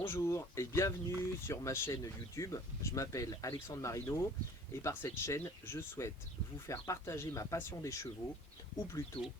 Bonjour et bienvenue sur ma chaîne YouTube. Je m'appelle Alexandre Marino et par cette chaîne, je souhaite vous faire partager ma passion des chevaux, ou plutôt,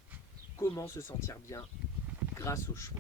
comment se sentir bien grâce aux chevaux.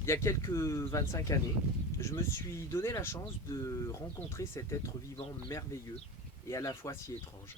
Il y a quelques 25 années, je me suis donné la chance de rencontrer cet être vivant merveilleux et à la fois si étrange.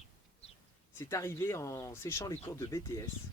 C'est arrivé en séchant les cours de BTS.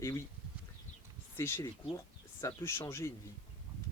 Et oui, sécher les cours, ça peut changer une vie.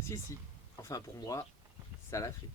Si, enfin pour moi, ça l'a fait.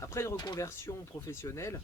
Après une reconversion professionnelle,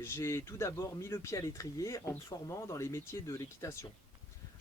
j'ai tout d'abord mis le pied à l'étrier en me formant dans les métiers de l'équitation.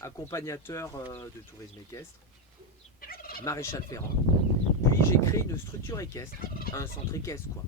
Accompagnateur de tourisme équestre, maréchal ferrant, puis j'ai créé une structure équestre, un centre équestre quoi,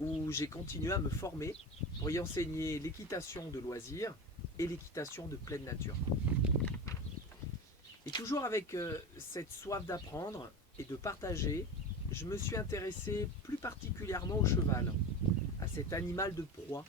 où j'ai continué à me former pour y enseigner l'équitation de loisirs et l'équitation de pleine nature. Et toujours avec cette soif d'apprendre et de partager, je me suis intéressé plus particulièrement au cheval, à cet animal de proie,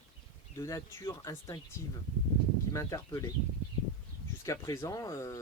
de nature instinctive, qui m'interpellait. Jusqu'à présent,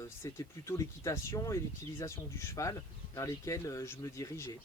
c'était plutôt l'équitation et l'utilisation du cheval vers lesquels je me dirigeais.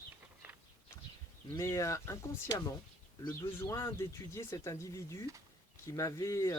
Mais inconsciemment, le besoin d'étudier cet individu qui m'avait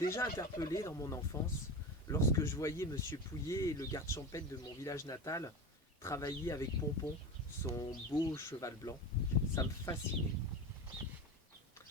déjà interpellé dans mon enfance, lorsque je voyais Monsieur Pouillet, le garde champêtre de mon village natal, travailler avec Pompon, son beau cheval blanc, ça me fascinait.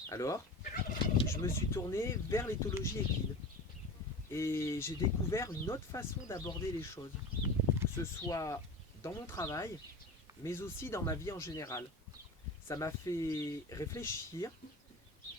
Alors, je me suis tourné vers l'éthologie équine et j'ai découvert une autre façon d'aborder les choses, que ce soit dans mon travail, mais aussi dans ma vie en général. Ça m'a fait réfléchir,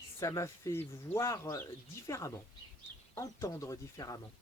ça m'a fait voir différemment, entendre différemment.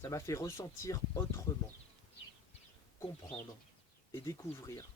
Ça m'a fait ressentir autrement, comprendre et découvrir.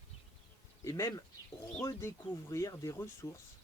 Et même redécouvrir des ressources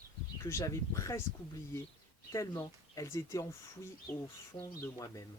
que j'avais presque oubliées, tellement elles étaient enfouies au fond de moi-même.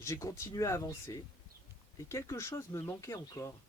J'ai continué à avancer et quelque chose me manquait encore.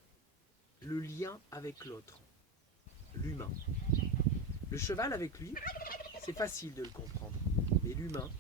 Le lien avec l'autre, l'humain. Le cheval avec lui, c'est facile de le comprendre. Mais l'humain,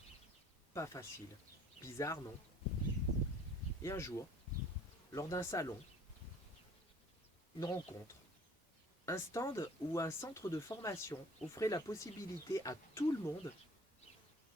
pas facile. Bizarre, non? Et un jour, lors d'un salon, une rencontre, un stand ou un centre de formation offrait la possibilité à tout le monde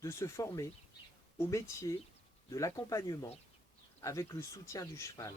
de se former au métier de l'accompagnement avec le soutien du cheval.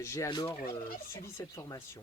J'ai alors suivi cette formation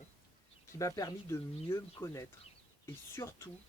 qui m'a permis de mieux me connaître et surtout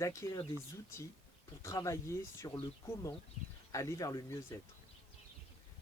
d'acquérir des outils pour travailler sur le comment aller vers le mieux-être.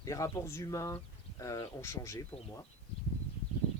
Les rapports humains ont changé pour moi.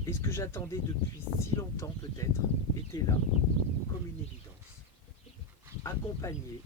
Et ce que j'attendais depuis si longtemps peut-être était là, comme une évidence. Accompagner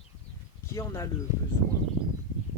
qui en a le besoin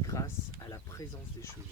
grâce à la présence des chevaux.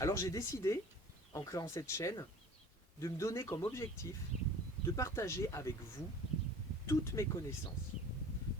Alors j'ai décidé, en créant cette chaîne, de me donner comme objectif de partager avec vous toutes mes connaissances,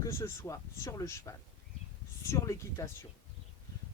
que ce soit sur le cheval, sur l'équitation,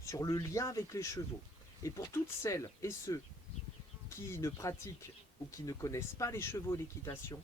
sur le lien avec les chevaux. Et pour toutes celles et ceux qui ne pratiquent ou qui ne connaissent pas les chevaux et l'équitation,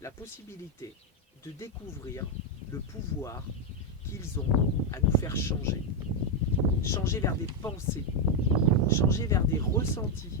la possibilité de découvrir le pouvoir qu'ils ont à nous faire changer. Changer vers des pensées, changer vers des ressentis,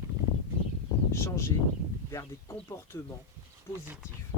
changer vers des comportements positifs.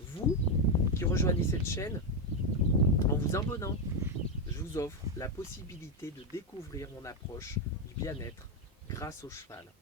Vous qui rejoignez cette chaîne, en vous abonnant, je vous offre la possibilité de découvrir mon approche du bien-être grâce au cheval.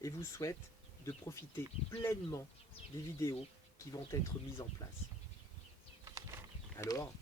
Et vous souhaite de profiter pleinement des vidéos qui vont être mises en place. Alors,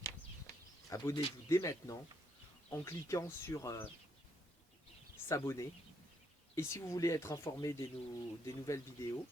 abonnez-vous dès maintenant en cliquant sur s'abonner. Et si vous voulez être informé des nouvelles vidéos,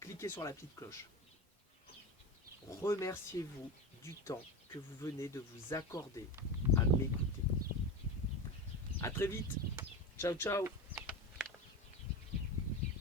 cliquez sur la petite cloche. Remerciez-vous du temps que vous venez de vous accorder à m'écouter. A très vite. Ciao, ciao.